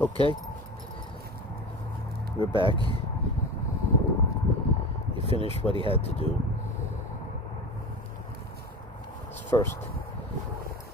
Okay, we're back. He finished what he had to do. It's first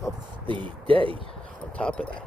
of the day. On top of that,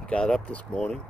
he got up this morning,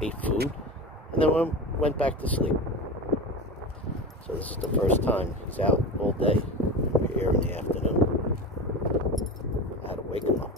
ate food, and then went back to sleep. So this is the first time he's out all day. We're here in the afternoon. I had to wake him up.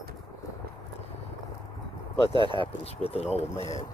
But that happens with an old man.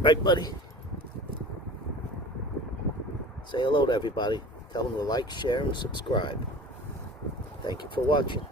Right, buddy? Say hello to everybody. Tell them to like, share, and subscribe. Thank you for watching.